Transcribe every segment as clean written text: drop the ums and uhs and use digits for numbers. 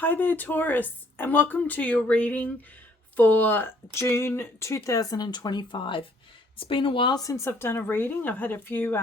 Hi there, Taurus, and welcome to your reading for June 2025. It's been a while since I've done a reading. I've had a few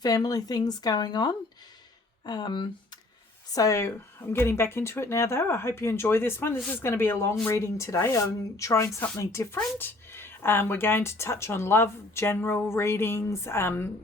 family things going on. So I'm getting back into it now, though. I hope you enjoy this one. This is going to be a long reading today. I'm trying something different. We're going to touch on love, general readings,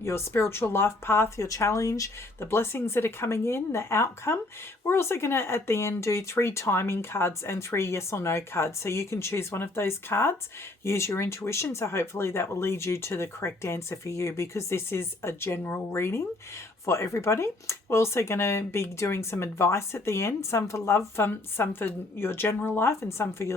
your spiritual life path, your challenge, the blessings that are coming in, the outcome. We're also going to, at the end, do 3 timing cards and 3 yes or no cards. So you can choose one of those cards, use your intuition. So hopefully that will lead you to the correct answer for you, because this is a general reading for everybody. We're also going to be doing some advice at the end, some for love, some for your general life, and some for your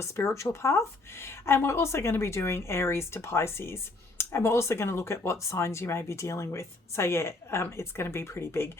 spiritual path. And we're also going to be doing Aries to Pisces. And we're also going to look at what signs you may be dealing with. So yeah, it's going to be pretty big.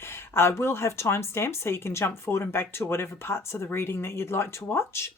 We'll have timestamps so you can jump forward and back to whatever parts of the reading that you'd like to watch.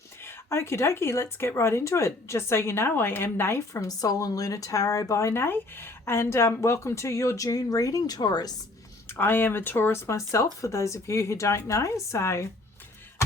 Okie dokie, let's get right into it. Just so you know, I am Nay from Soul and Lunar Tarot by Nay. And welcome to your June reading, Taurus. I am a Taurus myself, for those of you who don't know. So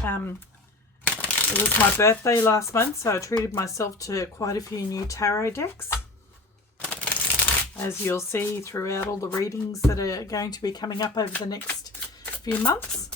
it was my birthday last month, so I treated myself to quite a few new tarot decks, as you'll see throughout all the readings that are going to be coming up over the next few months.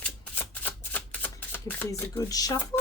Give these a good shuffle.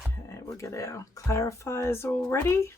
Okay, we'll get our clarifiers all ready.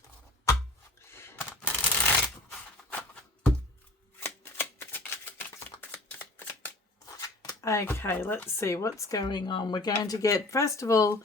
Okay, let's see what's going on. We're going to get, first of all,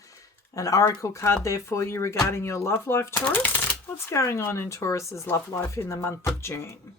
an oracle card there for you regarding your love life, Taurus. What's going on in Taurus's love life in the month of June?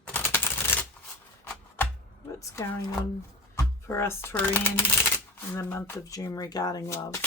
What's going on for us Taurians in the month of June regarding love?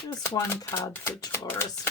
Just one card for Taurus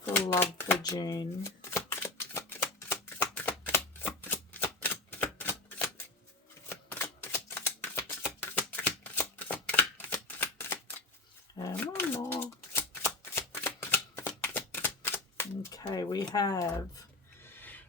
for love for June. And one more. Okay, we have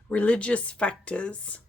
religious factors.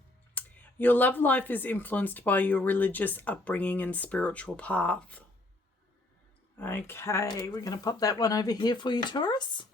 Your love life is influenced by your religious upbringing and spiritual path. Okay, we're going to pop that one over here for you, Taurus.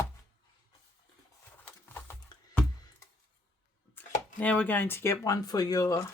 Now we're going to get one for your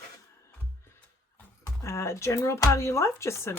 general part of your life, just some.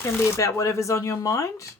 Can be about whatever's on your mind,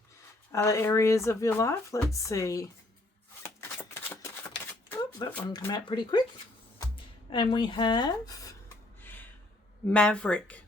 other areas of your life. Let's see. Oh, that one came out pretty quick. And we have Maverick,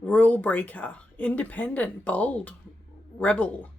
Rule Breaker, Independent, Bold, Rebel,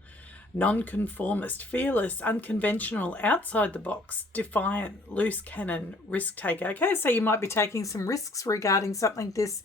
Nonconformist, Fearless, Unconventional, Outside the Box, Defiant, Loose Cannon, Risk Taker. Okay, so you might be taking some risks regarding something this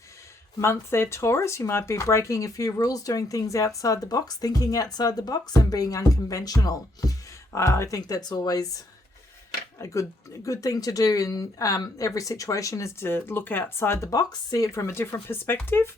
month there, Taurus. You might be breaking a few rules, doing things outside the box, thinking outside the box, and being unconventional. I think that's always a good thing to do in every situation, is to look outside the box, see it from a different perspective.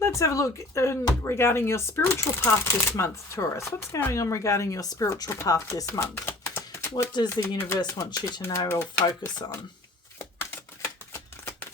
Let's have a look regarding your spiritual path this month, Taurus. What's going on regarding your spiritual path this month? What does the universe want you to know or focus on?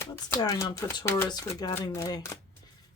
What's going on for Taurus regarding their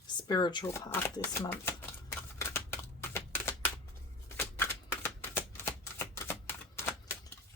spiritual path this month?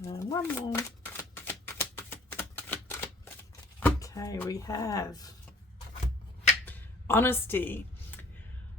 And one more. Okay, we have honesty.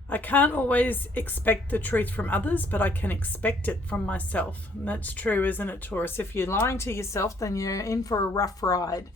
I can't always expect the truth from others, but I can expect it from myself. And that's true, isn't it, Taurus? If you're lying to yourself, then you're in for a rough ride.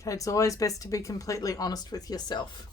Okay, it's always best to be completely honest with yourself.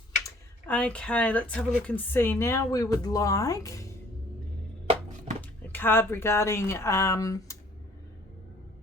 Okay, let's have a look and see. Now we would like a card regarding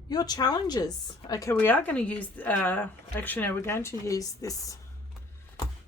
your challenges. Okay, we are going to use, actually no, we're going to use this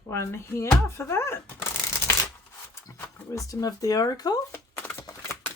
one here for that. Wisdom of the Oracle.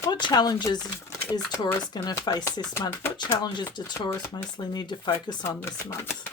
What challenges is Taurus going to face this month? What challenges do Taurus mostly need to focus on this month?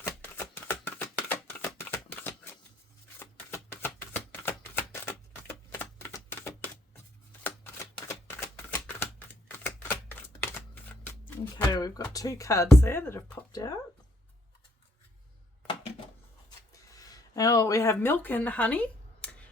Okay, we've got 2 cards there that have popped out. Now we have milk and honey.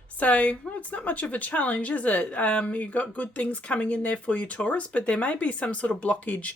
So well, it's not much of a challenge, is it? You've got good things coming in there for you, Taurus, but there may be some sort of blockage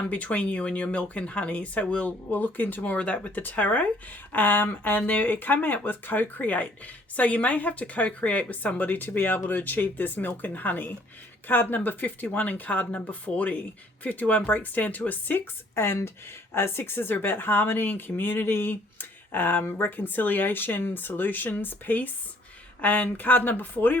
between you and your milk and honey. So we'll look into more of that with the tarot. And there it came out with co-create. So you may have to co-create with somebody to be able to achieve this milk and honey. Card number 51 and card number 40. 51 breaks down to a 6, and 6s are about harmony and community, reconciliation, solutions, peace. And card number 40,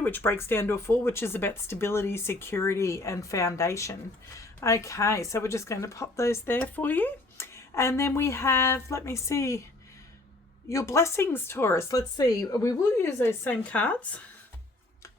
which breaks down to a 4, which is about stability, security, and foundation. Okay, so we're just going to pop those there for you. And then we have, let me see, your blessings, Taurus. Let's see. We will use those same cards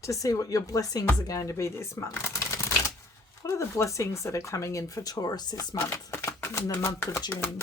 to see what your blessings are going to be this month. What are the blessings that are coming in for Taurus this month, in the month of June?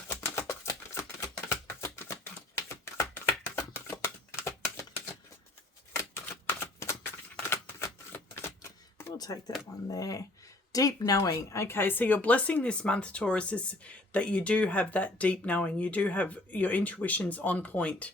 We'll take that one there. Deep knowing. Okay, so your blessing this month, Taurus, is that you do have that deep knowing. You do have your intuition's on point.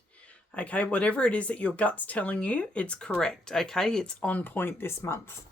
Okay, whatever it is that your gut's telling you, it's correct. Okay, it's on point this month.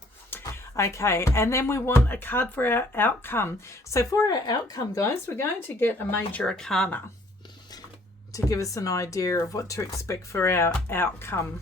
Okay, and then we want a card for our outcome. So for our outcome, guys, we're going to get a major arcana to give us an idea of what to expect for our outcome.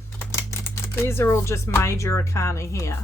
These are all just major arcana here.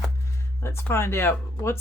Let's find out what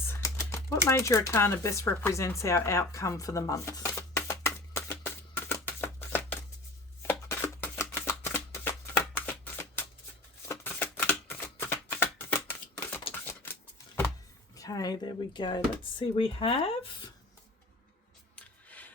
major arcana best represents our outcome for the month. Okay, there we go. Let's see. We have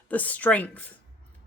the strength.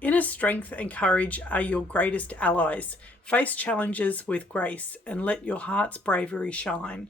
Inner strength and courage are your greatest allies. Face challenges with grace and let your heart's bravery shine.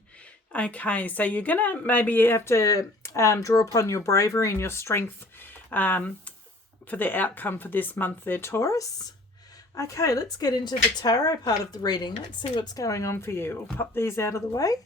Okay, so you're going to maybe have to draw upon your bravery and your strength for the outcome for this month there, Taurus. Okay, let's get into the tarot part of the reading. Let's see what's going on for you. We'll pop these out of the way.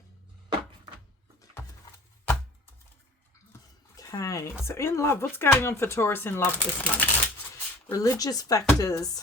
Okay, so in love, what's going on for Taurus in love this month? Religious factors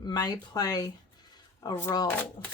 may play a role.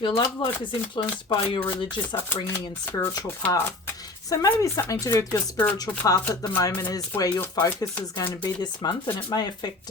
Your love life is influenced by your religious upbringing and spiritual path. So maybe something to do with your spiritual path at the moment is where your focus is going to be this month, and it may affect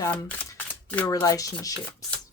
your relationships.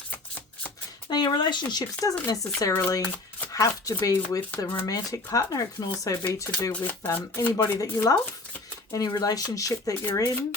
Now, your relationships doesn't necessarily have to be with the romantic partner. It can also be to do with anybody that you love, any relationship that you're in,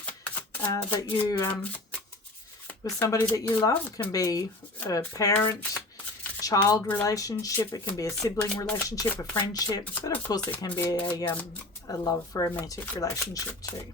with somebody that you love. It can be a parent-child relationship. It can be a sibling relationship, a friendship, but of course it can be a love romantic relationship too.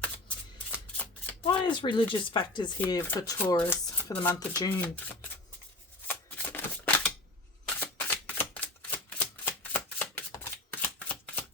Why is religious factors here for Taurus for the month of June?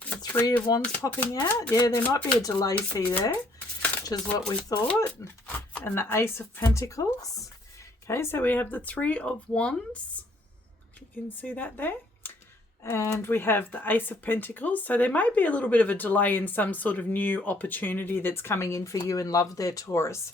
The Three of Wands popping out. Yeah, there might be a delay there, which is what we thought. And the Ace of Pentacles. Okay, so we have the Three of Wands. If you can see that there. And we have the Ace of Pentacles. So there may be a little bit of a delay in some sort of new opportunity that's coming in for you in love there, Taurus.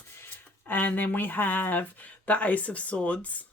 And then we have the Ace of Swords.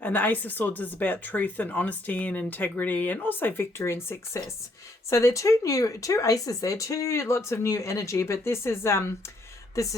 And the Ace of Swords is about truth and honesty and integrity and also victory and success. So there are two aces there, lots of new energy, but this is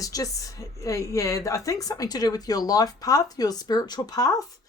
just, I think something to do with your life path, your spiritual path.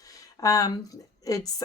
It's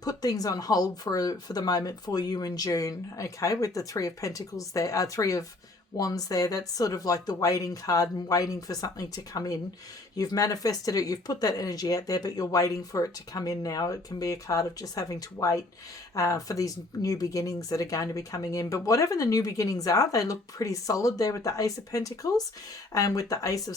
put things on hold for the moment for you in June, okay, with the Three of Pentacles there, Three of Wands there. That's sort of like the waiting card and waiting for something to come in. You've manifested it, you've put that energy out there, but you're waiting for it to come in now. It can be a card of just having to wait for these new beginnings that are going to be coming in. But whatever the new beginnings are, they look pretty solid there with the Ace of Pentacles, and with the Ace of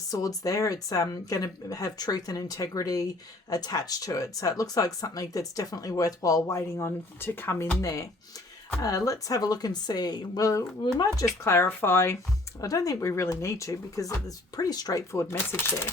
Swords there, it's going to have truth and integrity attached to it. So it looks like something that's definitely worthwhile waiting on to come in there. Let's have a look and see. Well, we might just clarify. I don't think we really need to, because there's a pretty straightforward message there.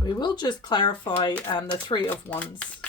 We will just clarify the Three of Wands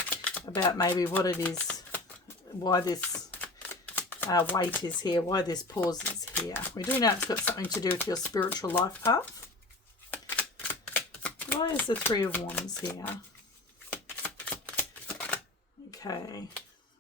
about maybe what it is, why this wait is here, why this pause is here. We do know it's got something to do with your spiritual life path. Why is the Three of Wands here? Okay,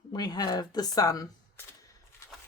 we have the Sun.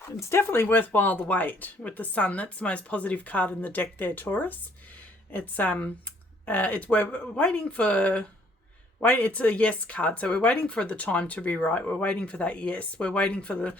It's definitely worthwhile the wait with the Sun. That's the most positive card in the deck there, Taurus. It's we're waiting for it's a yes card, so we're waiting for the time to be right. We're waiting for that yes. We're waiting for the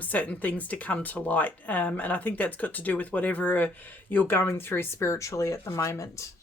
certain things to come to light, and I think that's got to do with whatever you're going through spiritually at the moment.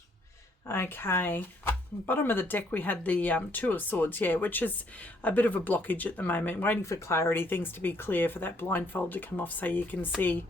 Okay, bottom of the deck we had the Two of Swords, which is a bit of a blockage at the moment, waiting for clarity, things to be clear, for that blindfold to come off so you can see,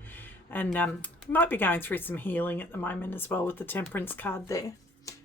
and you might be going through some healing at the moment as well with the Temperance card there,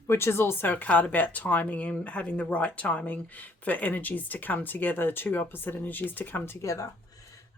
which is also a card about timing and having the right timing for energies to come together, two opposite energies to come together.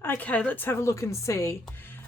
Okay, let's have a look and see.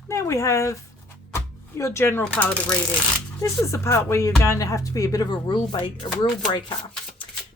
Now we have your general part of the reading. This is the part where you're going to have to be a bit of a rule breaker,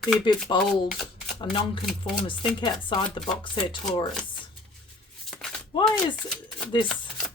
be a bit bold, a non-conformist. Think outside the box there, Taurus. Why is this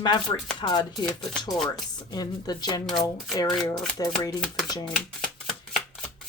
Maverick card here for Taurus in the general area of their reading for June?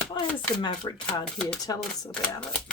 Why is the Maverick card here? Tell us about it.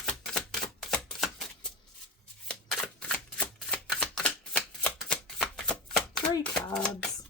Three cards.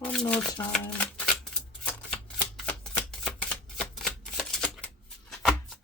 One more time.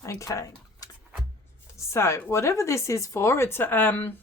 Okay. So whatever this is for, it's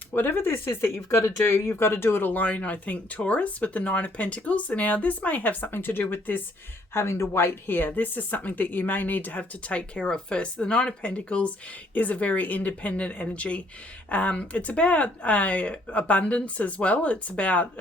whatever this is that you've got to do it alone, I think, Taurus, with the Nine of Pentacles. Now, this may have something to do with this having to wait here. This is something that you may need to have to take care of first. The Nine of Pentacles is a very independent energy. It's about abundance as well. It's about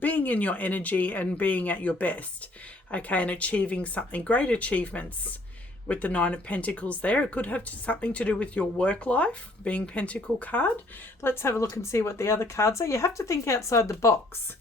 being in your energy and being at your best, okay, and achieving something, great achievements. With the Nine of Pentacles there, it could have something to do with your work life, being Pentacle card. Let's have a look and see what the other cards are. You have to think outside the box.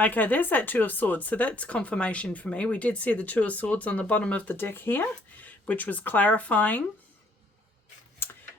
Okay, there's that Two of Swords, so that's confirmation for me. We did see the Two of Swords on the bottom of the deck here, which was clarifying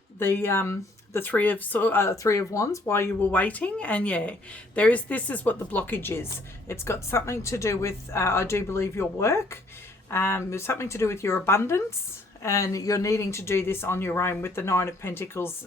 the Three of Wands while you were waiting. And yeah, this is what the blockage is. It's got something to do with, I do believe, your work. There's something to do with your abundance, and you're needing to do this on your own with the Nine of Pentacles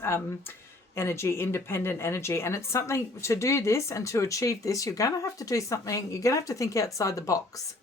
energy, independent energy. And it's something to do this and to achieve this, you're going to have to do something. You're going to have to think outside the box.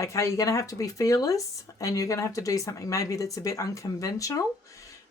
Okay, you're going to have to be fearless, and you're going to have to do something maybe that's a bit unconventional.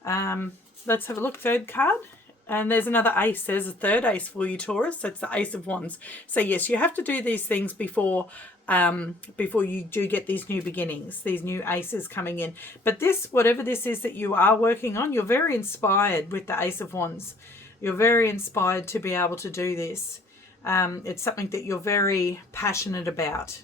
Let's have a look. Third card. And there's another ace. There's a third ace for you, Taurus. That's the Ace of Wands. So yes, you have to do these things before you do get these new beginnings, these new aces coming in. But this, whatever this is that you are working on, you're very inspired with the Ace of Wands. You're very inspired to be able to do this. It's something that you're very passionate about.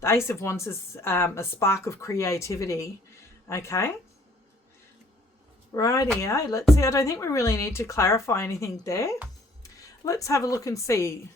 The Ace of Wands is a spark of creativity. Okay. Rightio, let's see. I don't think we really need to clarify anything there. Let's have a look and see.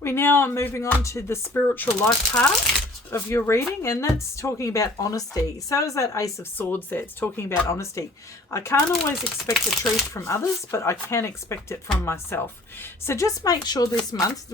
We now are moving on to the spiritual life part of your reading, and that's talking about honesty. So is that Ace of Swords there. It's talking about honesty. I can't always expect the truth from others, but I can expect it from myself. So just make sure this month,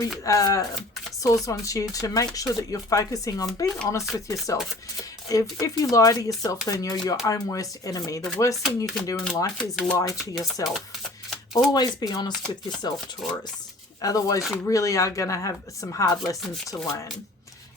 Source wants you to make sure that you're focusing on being honest with yourself. If you lie to yourself, then you're your own worst enemy. The worst thing you can do in life is lie to yourself. Always be honest with yourself, Taurus. Otherwise, you really are going to have some hard lessons to learn.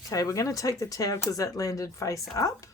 Okay, we're going to take the Tower because that landed face up.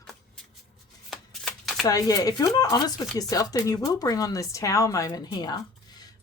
So, yeah, if you're not honest with yourself, then you will bring on this Tower moment here.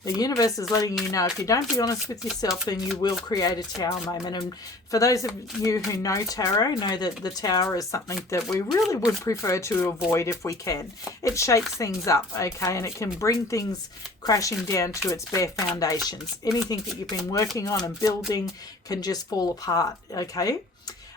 The universe is letting you know if you don't be honest with yourself, then you will create a Tower moment. And for those of you who know tarot, know that the Tower is something that we really would prefer to avoid if we can. It shakes things up, okay, and it can bring things crashing down to its bare foundations. Anything that you've been working on and building can just fall apart, okay?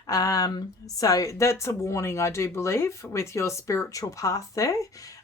So that's a warning, I do believe, with your spiritual path there.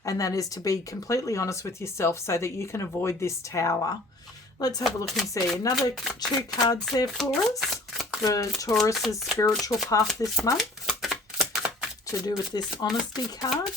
And that is to be completely honest with yourself so that you can avoid this Tower. Let's have a look and see. Another two cards there for us. For Taurus's spiritual path this month. To do with this honesty card.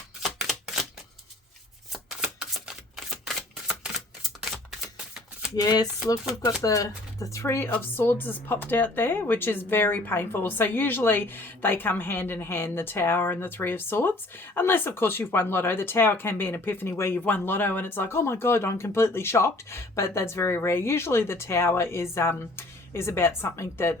Yes, look, we've got the Three of Swords has popped out there, which is very painful. So usually they come hand in hand, the Tower and the Three of Swords. Unless, of course, you've won Lotto. The Tower can be an epiphany where you've won Lotto and it's like, oh my God, I'm completely shocked. But that's very rare. Usually the Tower is about something that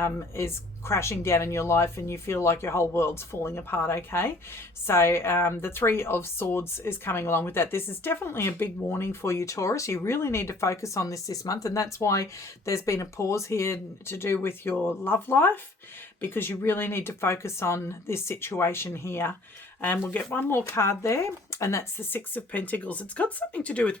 is crashing down in your life and you feel like your whole world's falling apart, okay? So the Three of Swords is coming along with that. This is definitely a big warning for you, Taurus. You really need to focus on this month, and that's why there's been a pause here to do with your love life, because you really need to focus on this situation here. And we'll get one more card there, and that's the Six of Pentacles. It's got something to do with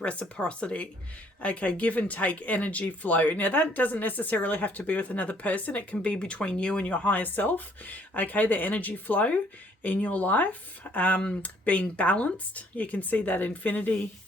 reciprocity. Okay, give and take, energy flow. Now, that doesn't necessarily have to be with another person. It can be between you and your higher self. Okay, the energy flow in your life, being balanced. You can see that infinity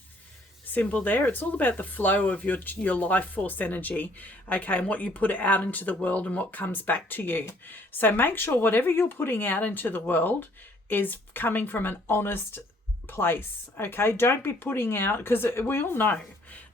symbol there. It's all about the flow of your life force energy, okay, and what you put out into the world and what comes back to you. So make sure whatever you're putting out into the world is coming from an honest place, okay? Don't be putting out, because we all know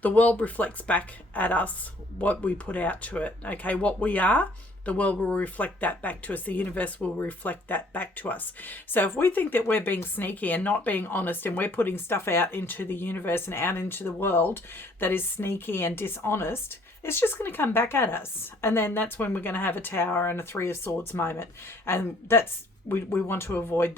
the world reflects back at us what we put out to it, okay? What we are, the world will reflect that back to us. The universe will reflect that back to us. So if we think that we're being sneaky and not being honest, and we're putting stuff out into the universe and out into the world that is sneaky and dishonest, it's just going to come back at us. And then that's when we're going to have a Tower and a Three of Swords moment. And that's, we want to avoid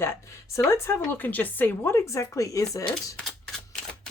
that. So let's have a look and just see what exactly is it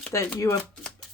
that you are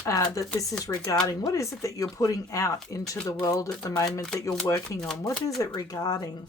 that this is regarding. What is it that you're putting out into the world at the moment that you're working on? What is it regarding?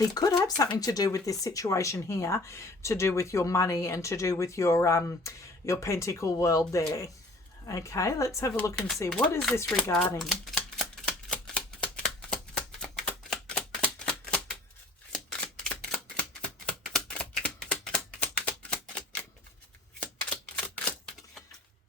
It could have something to do with this situation here, to do with your money and to do with your pentacle world there. Okay, let's have a look and see. What is this regarding?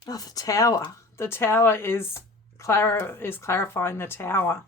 Oh, the Tower. The Tower is clarifying the Tower.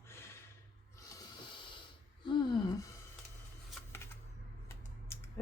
And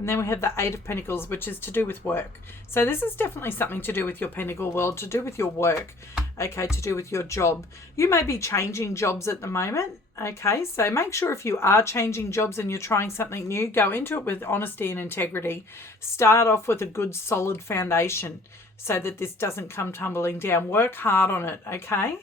then we have the Eight of Pentacles, which is to do with work. So this is definitely something to do with your pentacle world, to do with your work, okay, to do with your job. You may be changing jobs at the moment, okay? So make sure if you are changing jobs and you're trying something new, go into it with honesty and integrity. Start off with a good, solid foundation so that this doesn't come tumbling down. Work hard on it, okay?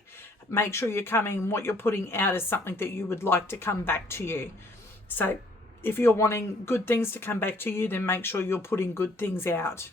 Make sure what you're putting out is something that you would like to come back to you. So if you're wanting good things to come back to you, then make sure you're putting good things out.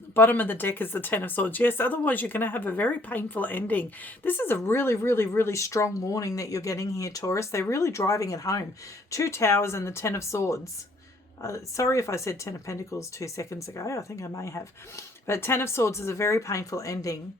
Bottom of the deck is the Ten of Swords. Yes, otherwise you're going to have a very painful ending. This is a really, really, really strong warning that you're getting here, Taurus. They're really driving it home. Two Towers and the Ten of Swords. Sorry if I said Ten of Pentacles 2 seconds ago. I think I may have. But Ten of Swords is a very painful ending.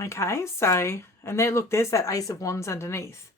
Okay, so, and there, look, there's that Ace of Wands underneath.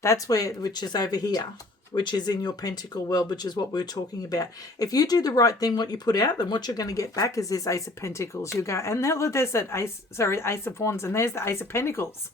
That's which is over here, which is in your pentacle world, which is what we're talking about. If you do the right thing, what you put out, then what you're going to get back is this Ace of Pentacles. You go, and now look, there's that Ace of Wands, and there's the Ace of Pentacles.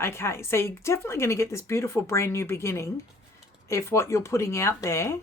Okay, so you're definitely going to get this beautiful brand new beginning if what you're putting out there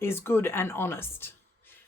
is good and honest.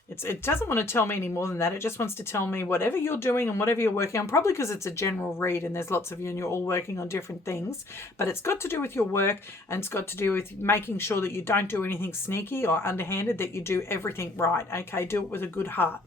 It doesn't want to tell me any more than that. It just wants to tell me whatever you're doing and whatever you're working on, probably because it's a general read and there's lots of you and you're all working on different things, but it's got to do with your work, and it's got to do with making sure that you don't do anything sneaky or underhanded, that you do everything right, okay? Do it with a good heart.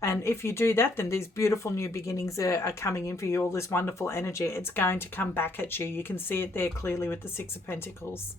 And if you do that, then these beautiful new beginnings are coming in for you, all this wonderful energy. It's going to come back at you. You can see it there clearly with the Six of Pentacles.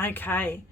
Okay,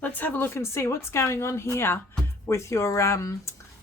let's have a look and see what's going on here with your,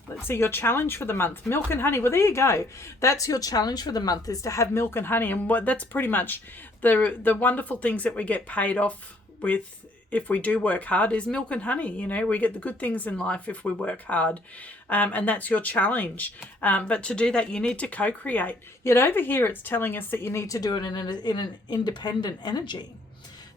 let's see, your challenge for the month. Milk and honey. Well, there you go. That's your challenge for the month, is to have milk and honey. And that's pretty much the wonderful things that we get paid off with if we do work hard is milk and honey. You know, we get the good things in life if we work hard. And that's your challenge. But to do that, you need to co-create. Yet over here, it's telling us that you need to do it in an independent energy.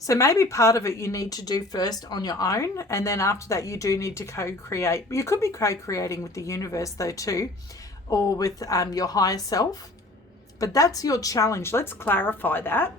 So maybe part of it you need to do first on your own, and then after that you do need to co-create. You could be co-creating with the universe though too, or with your higher self. But that's your challenge. Let's clarify that.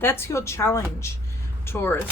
That's your challenge, Taurus.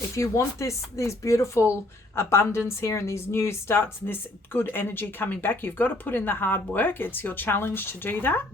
If you want these beautiful abundance here and these new starts and this good energy coming back, you've got to put in the hard work. It's your challenge to do that.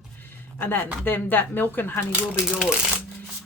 And then that milk and honey will be yours.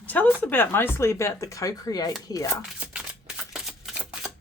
Tell us mostly about the co-create here.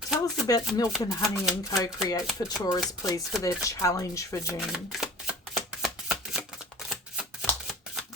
Tell us about milk and honey and co-create for Taurus, please, for their challenge for June.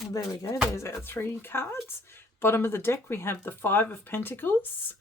Well, there we go. There's our 3 cards. Bottom of the deck, we have the 5 of Pentacles.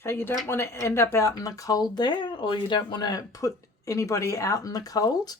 Okay, you don't want to end up out in the cold there, or you don't want to put anybody out in the cold.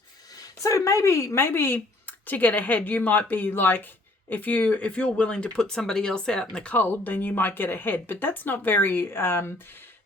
So maybe to get ahead, you might be like, if you're willing to put somebody else out in the cold, then you might get ahead. But that's not very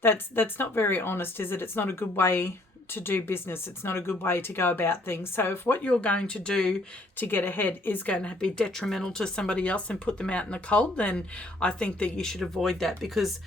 that's not very honest, is it? It's not a good way to do business. It's not a good way to go about things. So if what you're going to do to get ahead is going to be detrimental to somebody else and put them out in the cold, then I think that you should avoid that, because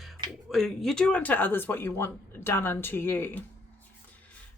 you do unto others what you want done unto you.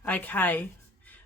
Okay.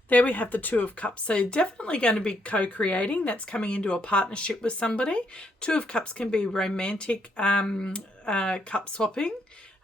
There we have the 2 of Cups. So definitely going to be co-creating. That's coming into a partnership with somebody. 2 of Cups can be romantic cup swapping.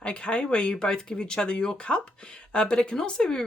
Okay, where you both give each other your cup. But it can also be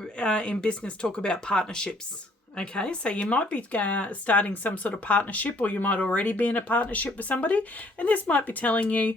in business talk about partnerships. Okay, so you might be starting some sort of partnership, or you might already be in a partnership with somebody. And this might be telling you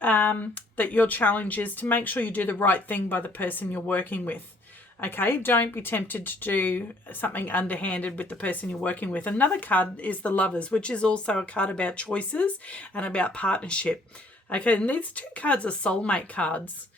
that your challenge is to make sure you do the right thing by the person you're working with. Okay, don't be tempted to do something underhanded with the person you're working with. Another card is the Lovers, which is also a card about choices and about partnership. Okay, and these 2 cards are soulmate cards.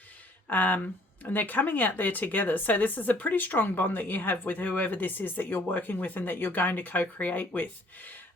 And they're coming out there together. So this is a pretty strong bond that you have with whoever this is that you're working with and that you're going to co-create with.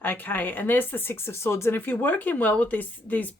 Okay, and there's the 6 of Swords. And if you're working well with this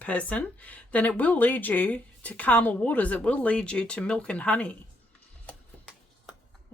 person, then it will lead you to calmer waters. It will lead you to milk and honey.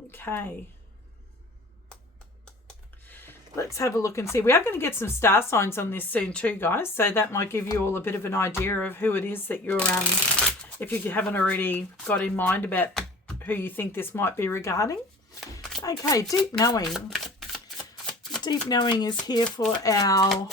Okay. Let's have a look and see. We are going to get some star signs on this soon too, guys. So that might give you all a bit of an idea of who it is that you're, if you haven't already got in mind about who you think this might be regarding. Okay, deep knowing. Deep knowing is here for our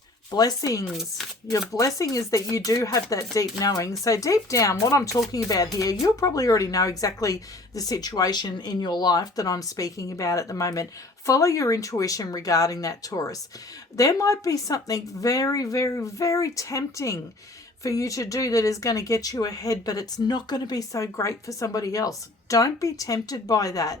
blessings. Your blessing is that you do have that deep knowing. So deep down, what I'm talking about here, you'll probably already know exactly the situation in your life that I'm speaking about at the moment. Follow your intuition regarding that, Taurus. There might be something very, very, very tempting for you to do that is going to get you ahead, but it's not going to be so great for somebody else. Don't be tempted by that.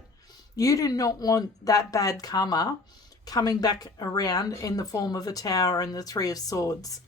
You do not want that bad karma coming back around in the form of a Tower and the 3 of Swords.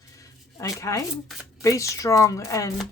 Okay, be strong and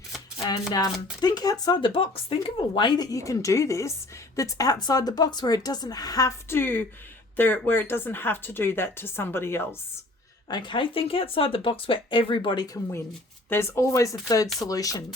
think outside the box. Think of a way that you can do this that's outside the box, where it doesn't have to do that to somebody else. Okay, think outside the box where everybody can win. There's always a third solution.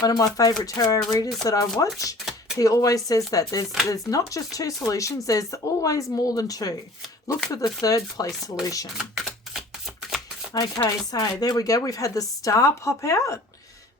One of my favorite tarot readers that I watch, he always says that there's not just 2 solutions, there's always more than 2. Look for the third place solution. Okay, so there we go. We've had the Star pop out.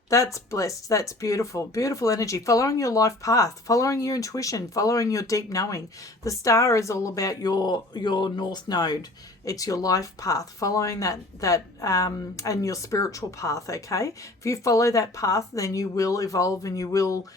That's blessed. That's beautiful. Beautiful energy. Following your life path, following your intuition, following your deep knowing. The Star is all about your North Node. It's your life path, following that and your spiritual path, okay? If you follow that path, then you will evolve and you will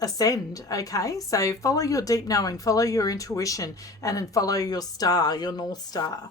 ascend. Okay, so follow your deep knowing, follow your intuition, and then follow your star, your North Star.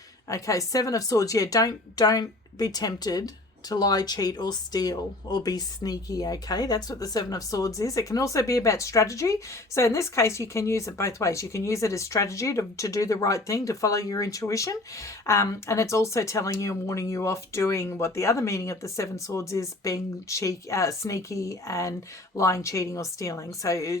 Okay, 7 of Swords. Yeah, don't be tempted to lie, cheat, or steal, or be sneaky. Okay, that's what the 7 of Swords is. It can also be about strategy. So in this case, you can use it both ways. You can use it as strategy to do the right thing, to follow your intuition, and it's also telling you and warning you off doing what the other meaning of the 7 Swords is, being sneaky and lying, cheating, or stealing. So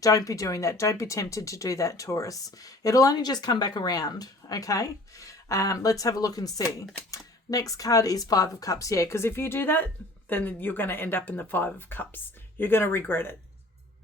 don't be doing that. Don't be tempted to do that, Taurus. It'll only just come back around. Okay, let's have a look and see. Next card is 5 of Cups. Yeah, because if you do that, then you're going to end up in the 5 of Cups. You're going to regret it.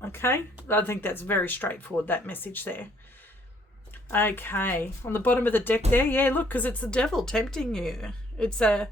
Okay? I think that's very straightforward, that message there. Okay. On the bottom of the deck there, yeah, look, because it's the devil tempting you. It's that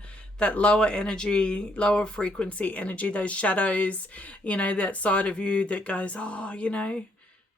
lower energy, lower frequency energy, those shadows, that side of you that goes,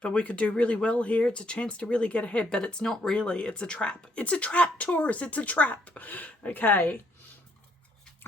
but we could do really well here. It's a chance to really get ahead, but it's not really. It's a trap. It's a trap, Taurus. It's a trap. Okay.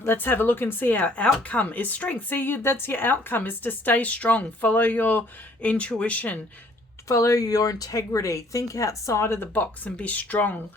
Let's have a look and see. Our outcome is strength. See, that's your outcome, is to stay strong. Follow your intuition. Follow your integrity. Think outside of the box and be strong.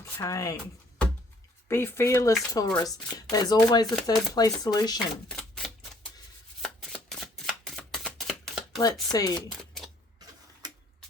Okay. Be fearless, Taurus. There's always a third place solution. Let's see.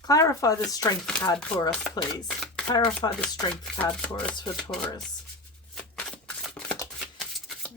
Clarify the strength card for us, please. Clarify the strength card for us for Taurus.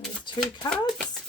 There's 2 cards.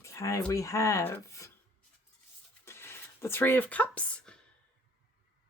Okay, we have the 3 of Cups.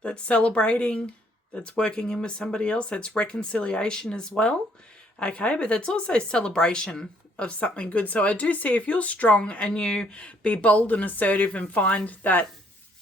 That's celebrating, that's working in with somebody else, that's reconciliation as well. Okay, but that's also celebration of something good. So I do see, if you're strong and you be bold and assertive and find that,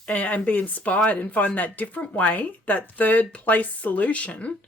and be inspired and find that different way, that third place solution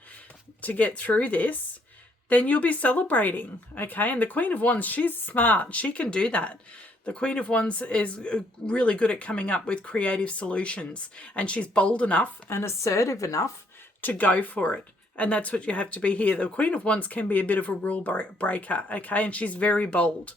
to get through this, then you'll be celebrating. Okay, and the Queen of Wands, she's smart. She can do that. The Queen of Wands is really good at coming up with creative solutions, and she's bold enough and assertive enough to go for it. And that's what you have to be here. The Queen of Wands can be a bit of a rule breaker, okay? And she's very bold,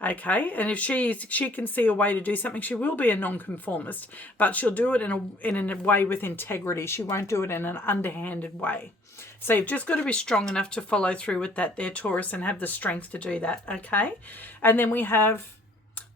okay? And if she can see a way to do something, she will be a nonconformist, but she'll do it in a way with integrity. She won't do it in an underhanded way. So you've just got to be strong enough to follow through with that there, Taurus, and have the strength to do that, okay? And then we have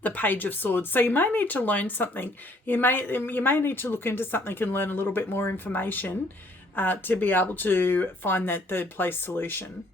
the Page of Swords. So you may need to learn something. You may need to look into something and learn a little bit more information to be able to find that third place solution.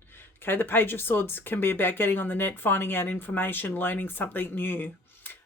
Okay, the Page of Swords can be about getting on the net, finding out information, learning something new.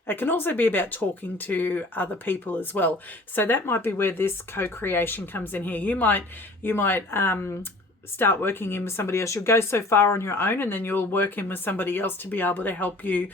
It can also be about talking to other people as well. So that might be where this co-creation comes in here. You might start working in with somebody else. You'll go so far on your own, and then you'll work in with somebody else to be able to help you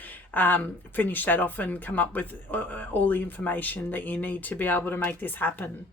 finish that off and come up with all the information that you need to be able to make this happen.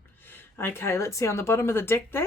Okay, let's see, on the bottom of the deck there,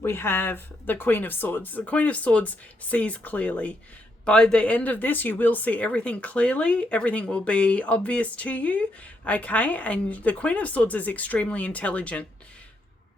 we have the Queen of Swords. The Queen of Swords sees clearly. By the end of this, you will see everything clearly. Everything will be obvious to you, okay? And the Queen of Swords is extremely intelligent.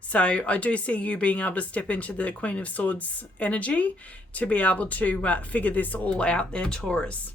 So I do see you being able to step into the Queen of Swords energy to be able to figure this all out there, Taurus.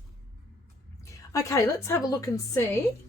Okay, let's have a look and see.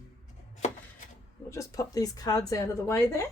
We'll just pop these cards out of the way there.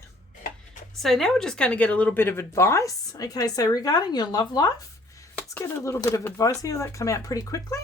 So now we're just going to get a little bit of advice. Okay, so regarding your love life, let's get a little bit of advice here. That come out pretty quickly.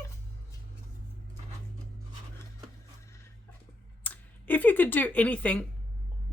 If you could do anything,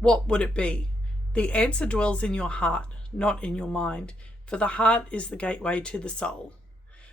what would it be? The answer dwells in your heart, not in your mind, for the heart is the gateway to the soul.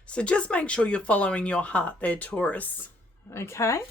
So just make sure you're following your heart there, Taurus. Okay?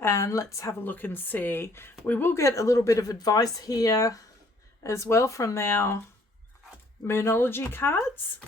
And let's have a look and see. We will get a little bit of advice here as well from our Moonology cards.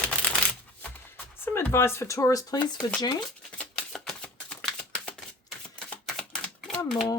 Some advice for Taurus, please, for June. One more.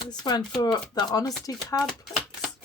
This one for the Honesty card, please.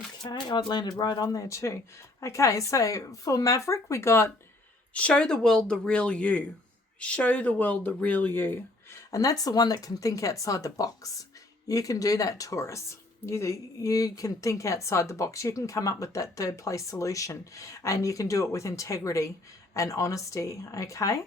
Okay, oh, it landed right on there too. Okay, so for Maverick, we got show the world the real you. Show the world the real you. And that's the one that can think outside the box. You can do that, Taurus. You can think outside the box. You can come up with that third place solution. And you can do it with integrity and honesty, okay?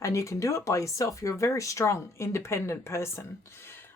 And you can do it by yourself. You're a very strong, independent person.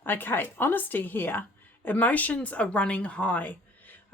Okay, honesty here. Emotions are running high.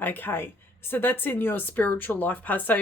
Okay, so that's in your spiritual life path. So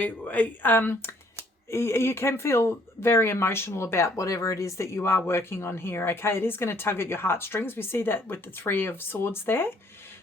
you can feel very emotional about whatever it is that you are working on here. Okay, it is going to tug at your heartstrings. We see that with the 3 of Swords there.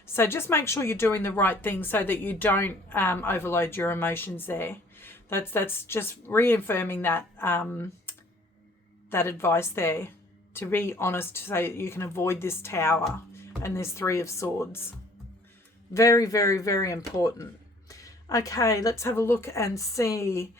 So just make sure you're doing the right thing so that you don't overload your emotions there. That's just reaffirming that that advice there, to be honest, so that you can avoid this Tower and this 3 of Swords. Very, very, very important. Okay, let's have a look and see.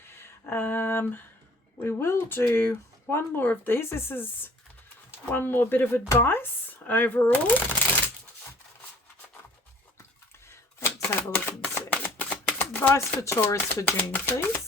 We will do one more of these. This is one more bit of advice overall. Let's have a look and see. Advice for Taurus for June, please.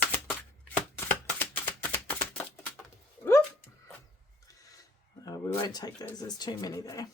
won't take those. There's too many there.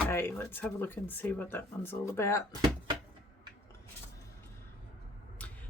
Okay, let's have a look and see what that one's all about.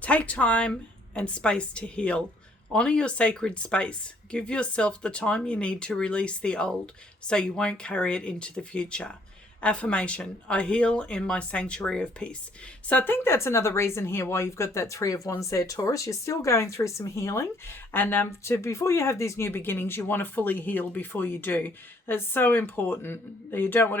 Take time and space to heal. Honor your sacred space. Give yourself the time you need to release the old so you won't carry it into the future. Affirmation, I heal in my sanctuary of peace. So I think that's another reason here why you've got that Three of Wands there, Taurus. You're still going through some healing. And before you have these new beginnings, you want to fully heal before you do. That's so important. You don't want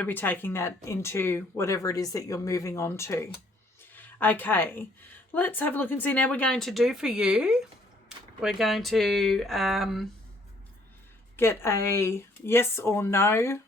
to be taking that into whatever it is that you're moving on to. Okay, let's have a look and see. Now we're going to do for you. We're going to get a yes or no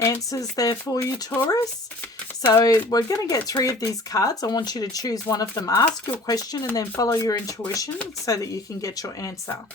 answers there for you, Taurus. So we're going to get 3 of these cards. I want you to choose one of them. Ask your question and then follow your intuition so that you can get your answer.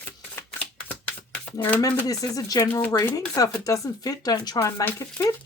Now remember, this is a general reading, so if it doesn't fit, don't try and make it fit.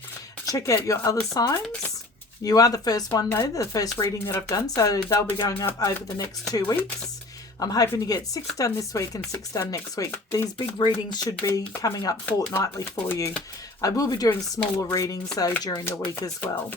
Check out your other signs. You are the first one though, the first reading that I've done, so they'll be going up over the next 2 weeks. I'm hoping to get 6 done this week and 6 done next week. These big readings should be coming up fortnightly for you. I will be doing smaller readings though during the week as well,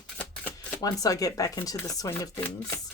once I get back into the swing of things.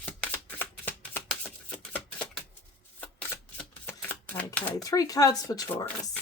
Okay, 3 cards for Taurus.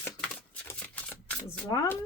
There's 1,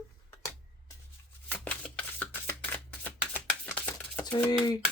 2,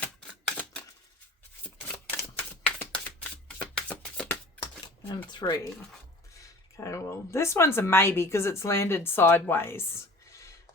and 3. Okay, well, this one's a maybe because it's landed sideways.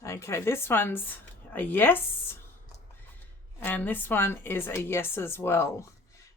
Okay, this one's a yes, and this one is a yes as well.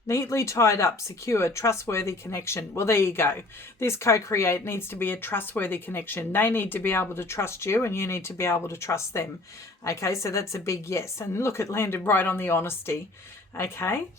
Neatly tied up, secure, trustworthy connection. Well, there you go. This co-create needs to be a trustworthy connection. They need to be able to trust you and you need to be able to trust them. Okay, so that's a big yes. And look, it landed right on the honesty. Okay,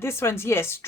this one's yes.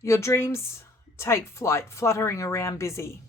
Your dreams take flight, fluttering around busy.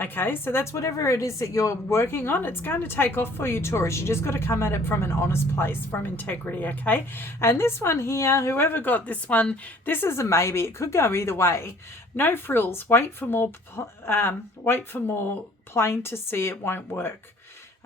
Okay, so that's whatever it is that you're working on. It's going to take off for you, Taurus. You just got to come at it from an honest place, from integrity, okay? And this one here, whoever got this one, this is a maybe. It could go either way. No frills. Wait for more plain to see it won't work.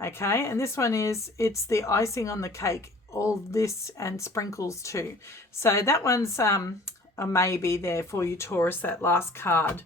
Okay, and this one is, it's the icing on the cake. All this and sprinkles too. So that one's a maybe there for you, Taurus, that last card.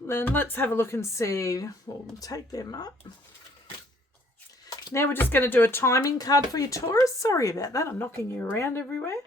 Then let's have a look and see. We'll take them up. Now we're just going to do a timing card for you, Taurus. Sorry about that. I'm knocking you around everywhere.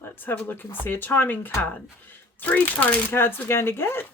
Let's have a look and see a timing card. 3 timing cards we're going to get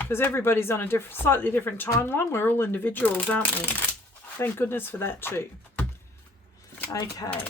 because everybody's on a slightly different timeline. We're all individuals, aren't we? Thank goodness for that too. Okay.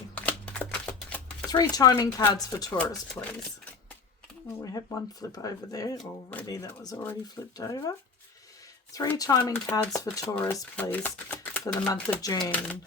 3 timing cards for Taurus, please. Oh, we had one flip over there already. That was already flipped over. 3 timing cards for Taurus, please, for the month of June.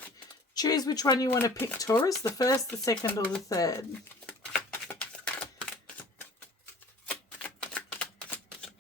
Choose which one you want to pick, Taurus, the first, the second, or the third.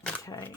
Okay.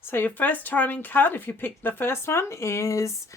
So your first timing card, if you pick the first one, is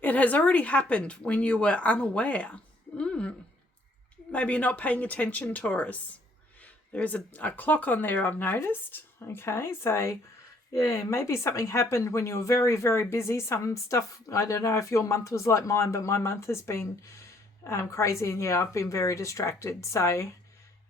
it has already happened when you were unaware. Maybe you're not paying attention, Taurus. There is a clock on there, I've noticed. Okay, so yeah, maybe something happened when you were very, very busy. Some stuff, I don't know if your month was like mine, but my month has been crazy. And yeah, I've been very distracted. So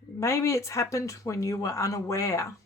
maybe it's happened when you were unaware.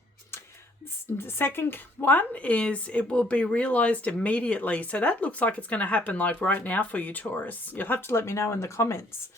The second one is it will be realized immediately. So that looks like it's going to happen like right now for you, Taurus. You'll have to let me know in the comments.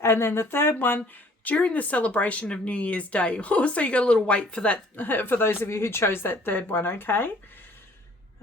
And then the third one, during the celebration of New Year's Day. So you got a little wait for that, for those of you who chose that third one, okay?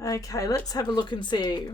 Okay, let's have a look and see.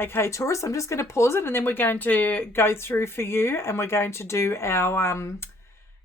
Okay, Taurus, I'm just going to pause it and then we're going to go through for you and we're going to do our...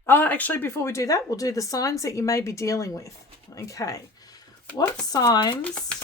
Oh, actually, before we do that, we'll do the signs that you may be dealing with. Okay. What signs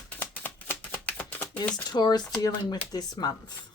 is Taurus dealing with this month?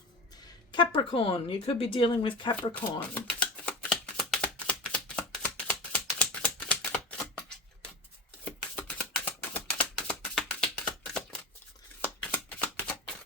Capricorn. You could be dealing with Capricorn.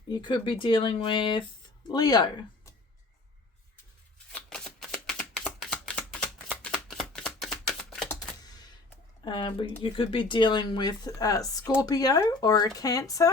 You could be dealing with Leo. You could be dealing with Scorpio or a Cancer.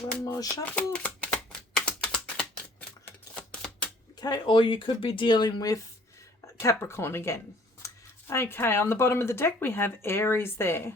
One more shuffle. Okay, or you could be dealing with Capricorn again. Okay, on the bottom of the deck we have Aries there.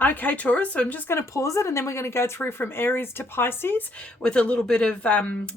Okay, Taurus, so I'm just going to pause it and then we're going to go through from Aries to Pisces with a little bit of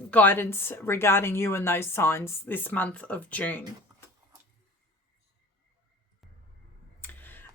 guidance regarding you and those signs this month of June.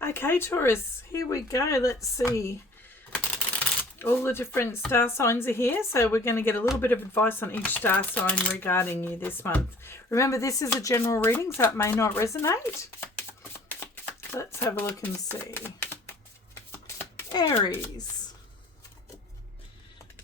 Okay, Taurus, here we go. Let's see. All the different star signs are here, so we're going to get a little bit of advice on each star sign regarding you this month. Remember, this is a general reading, so it may not resonate. Let's have a look and see. Aries.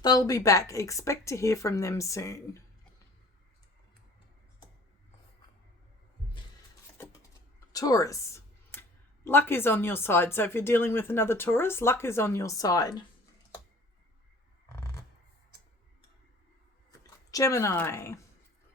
They'll be back. Expect to hear from them soon. Taurus. Luck is on your side. So if you're dealing with another Taurus, luck is on your side. Gemini.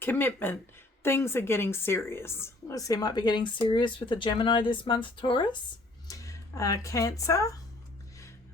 Commitment. Things are getting serious. So you might be getting serious with a Gemini this month, Taurus. Cancer.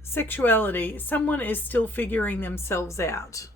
Sexuality. Someone is still figuring themselves out.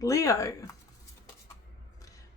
Leo.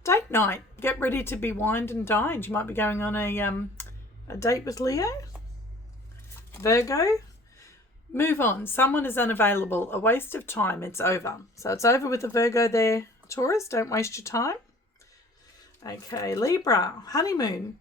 Date night. Get ready to be wined and dined. You might be going on a date with Leo. Virgo. Move on. Someone is unavailable. A waste of time. It's over. So it's over with the Virgo there, Taurus. Don't waste your time. Okay, Libra. Honeymoon.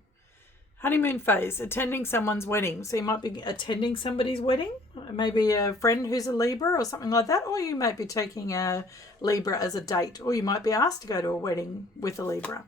Honeymoon phase. Attending someone's wedding. So you might be attending somebody's wedding. Maybe a friend who's a Libra or something like that. Or you might be taking a Libra as a date. Or you might be asked to go to a wedding with a Libra.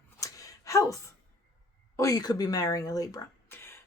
Health. Or you could be marrying a Libra.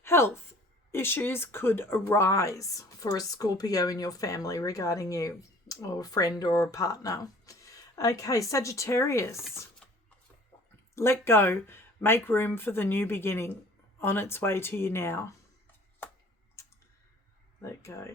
Health. Issues could arise for a Scorpio in your family regarding you, or a friend or a partner. Okay, Sagittarius. Let go. Make room for the new beginning on its way to you now. Let go.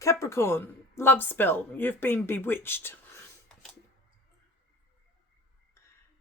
Capricorn. Love spell. You've been bewitched.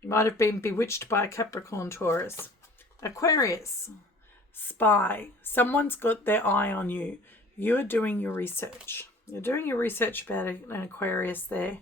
You might have been bewitched by a Capricorn, Taurus. Aquarius. Spy. Someone's got their eye on you. You're doing your research. You're doing your research about an Aquarius there.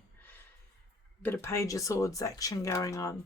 Bit of Page of Swords action going on.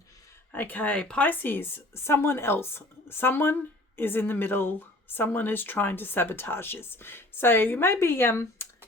Okay, Pisces. Someone else. Someone is in the middle. Someone is trying to sabotage this. So you may be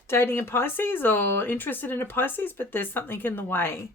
dating a Pisces or interested in a Pisces, but there's something in the way.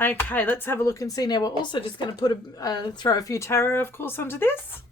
Okay, let's have a look and see. Now we're also just going to put throw a few tarot, of course, onto this.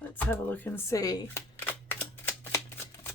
Let's have a look and see.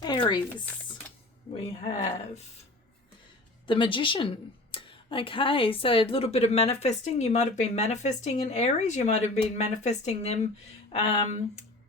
Aries. We have the Magician. Okay, so a little bit of manifesting. You might have been manifesting in Aries. You might have been manifesting them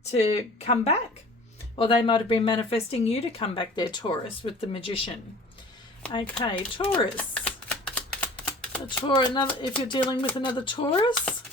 to come back. Or they might have been manifesting you to come back there, Taurus, with the Magician. Okay, Taurus. If you're dealing with another Taurus,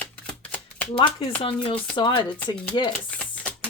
luck is on your side. It's a yes.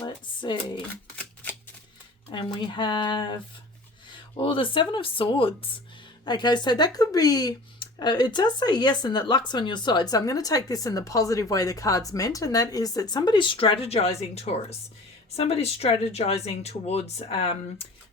Let's see. And we have, the Seven of Swords. Okay, so that could be, it does say yes and that luck's on your side. So I'm going to take this in the positive way the card's meant, and that is that somebody's strategizing, Taurus. Somebody's strategizing towards their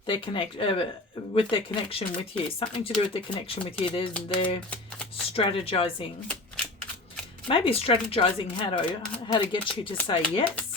with their connection with you. Something to do with their connection with you. They're strategizing. Maybe strategizing how to get you to say yes.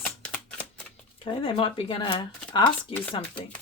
Okay, they might be going to ask you something.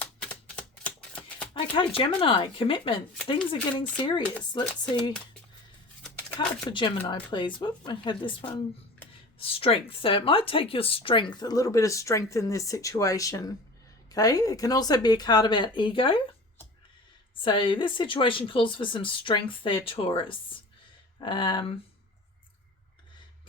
Okay, Gemini, commitment. Things are getting serious. Let's see. Card for Gemini, please. Whoop, I had this one. Strength. So it might take your strength, a little bit of strength in this situation. Okay, it can also be a card about ego. So this situation calls for some strength there, Taurus.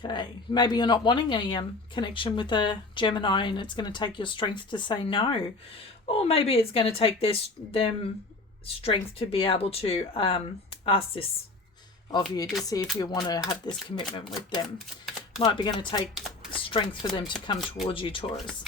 Okay, maybe you're not wanting a connection with a Gemini and it's going to take your strength to say no. Or maybe it's going to take them strength to be able to ask this of you, to see if you want to have this commitment with them. Might be going to take strength for them to come towards you, Taurus.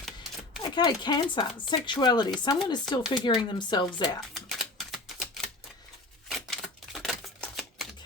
Okay, Cancer, sexuality. Someone is still figuring themselves out.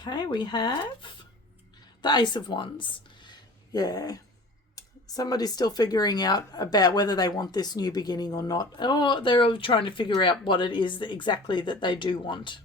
Okay, we have the Ace of Wands. Yeah. Somebody's still figuring out about whether they want this new beginning or not. Or they're all trying to figure out what it is exactly that they do want.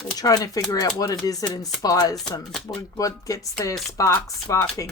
They're trying to figure out what it is that inspires them. What gets their sparks sparking.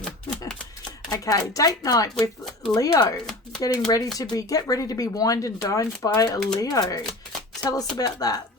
Okay, date night with Leo. Get ready to be wined and dined by a Leo. Tell us about that.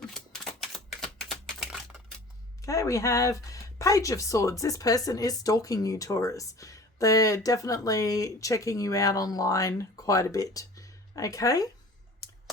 Okay, we have Page of Swords. This person is stalking you, Taurus. They're definitely checking you out online quite a bit. Okay,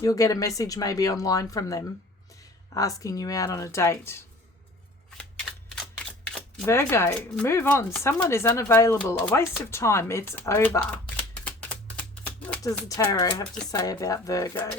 you'll get a message maybe online from them asking you out on a date. Virgo, move on. Someone is unavailable. A waste of time. It's over. What does the tarot have to say about Virgo?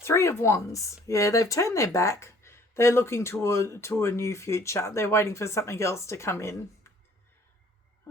Three of Wands. Yeah, they've turned their back. They're looking to a new future. They're waiting for something else to come in.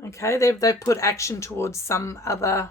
Okay, they've put action towards some other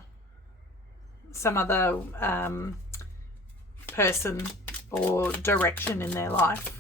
person or direction in their life.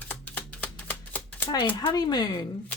Okay, honeymoon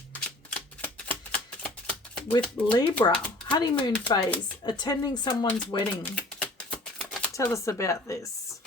with Libra. Honeymoon phase. Attending someone's wedding. Tell us about this.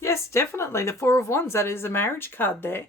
Yes, definitely. The Four of Wands. That is a marriage card there.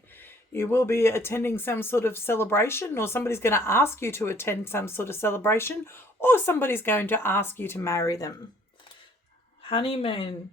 You will be attending some sort of celebration, or somebody's going to ask you to attend some sort of celebration, or somebody's going to ask you to marry them. Honeymoon.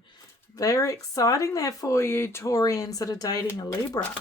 Very exciting there for you, Taurians that are dating a Libra.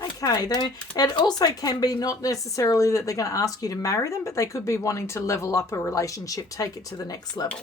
Okay, it also can be not necessarily that they're going to ask you to marry them, but they could be wanting to level up a relationship, take it to the next level.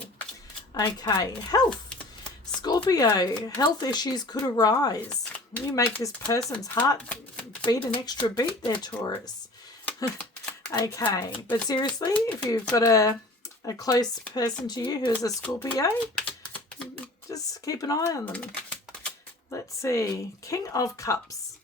Okay, health. Scorpio, health issues could arise. You make this person's heart beat an extra beat there, Taurus. Okay, but seriously, if you've got a close person to you who is a Scorpio, just keep an eye on them. Let's see. King of Cups.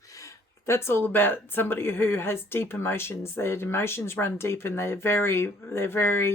That's all about somebody who has deep emotions. Their emotions run deep and they're very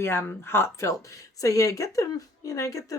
heartfelt. So yeah, get them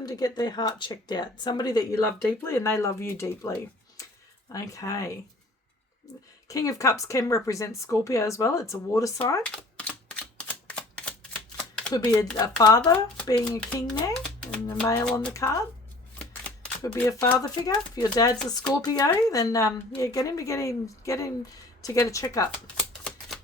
to get their heart checked out. Somebody that you love deeply and they love you deeply. Okay. King of Cups can represent Scorpio as well. It's a water sign. Could be a father being a king there and a male on the card. Could be a father figure. If your dad's a Scorpio, then yeah, get him to get a checkup.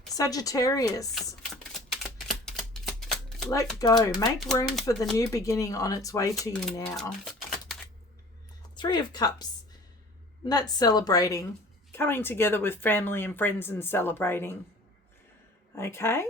Sagittarius. Let go. Make room for the new beginning on its way to you now. Three of Cups. And that's celebrating. Coming together with family and friends and celebrating. Okay.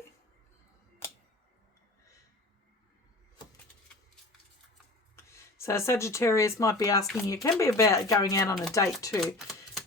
So Sagittarius might be asking you, it can be about going out on a date too.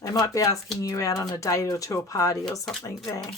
They might be asking you out on a date or to a party or something there.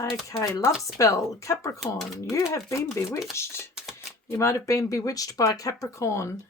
Okay, love spell, Capricorn. You have been bewitched. You might have been bewitched by Capricorn,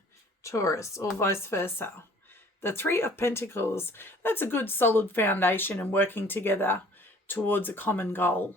Taurus, or vice versa. The Three of Pentacles. That's a good solid foundation and working together towards a common goal.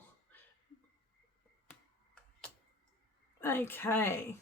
Okay.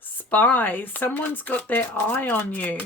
Spy. Someone's got their eye on you.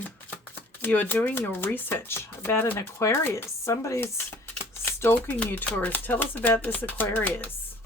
You are doing your research about an Aquarius. Somebody's stalking you, Taurus. Tell us about this Aquarius.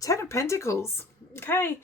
Ten of Pentacles. Okay.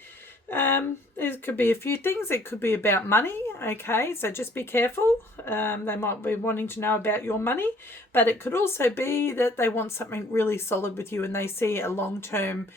There could be a few things. It could be about money. Okay, so just be careful. They might be wanting to know about your money, but it could also be that they want something really solid with you and they see a long-term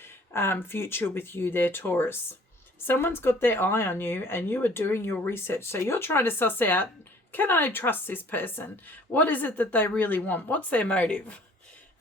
future with you there, Taurus. Someone's got their eye on you and you are doing your research. So you're trying to suss out, can I trust this person? What is it that they really want? What's their motive?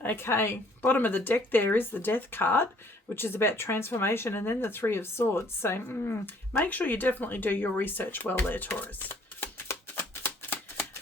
Okay, bottom of the deck there is the Death card, which is about transformation, and then the Three of Swords. So make sure you definitely do your research well there, Taurus.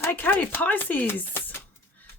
Okay, Pisces.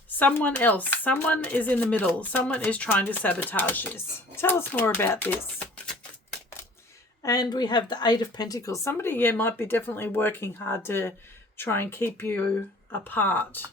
Someone else. Someone is in the middle. Someone is trying to sabotage this. Tell us more about this. And we have the Eight of Pentacles. Somebody here might be definitely working hard to try and keep you apart.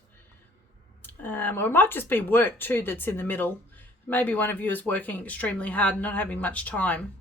Or it might just be work too that's in the middle. Maybe one of you is working extremely hard and not having much time.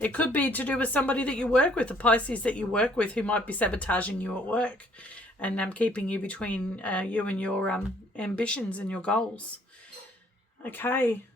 It could be to do with somebody that you work with, a Pisces that you work with, who might be sabotaging you at work and keeping you between you and your ambitions and your goals. Okay.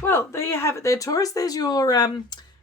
Well, there you have it there, Taurus. There's your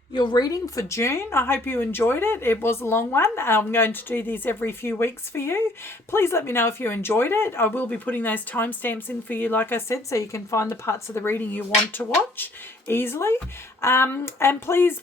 reading for June. I hope you enjoyed it. It was a long one. I'm going to do these every few weeks for you. Please let me know if you enjoyed it. I will be putting those timestamps in for you, like I said, so you can find the parts of the reading you want to watch easily. And please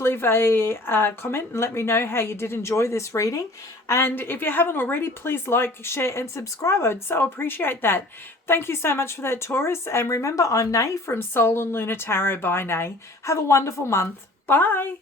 leave a comment and let me know how you did enjoy this reading. And if you haven't already, please like, share and subscribe. I'd so appreciate that. Thank you so much for that, Taurus. And remember, I'm Nay from Soul and Lunar Tarot by Nay. Have a wonderful month. Bye.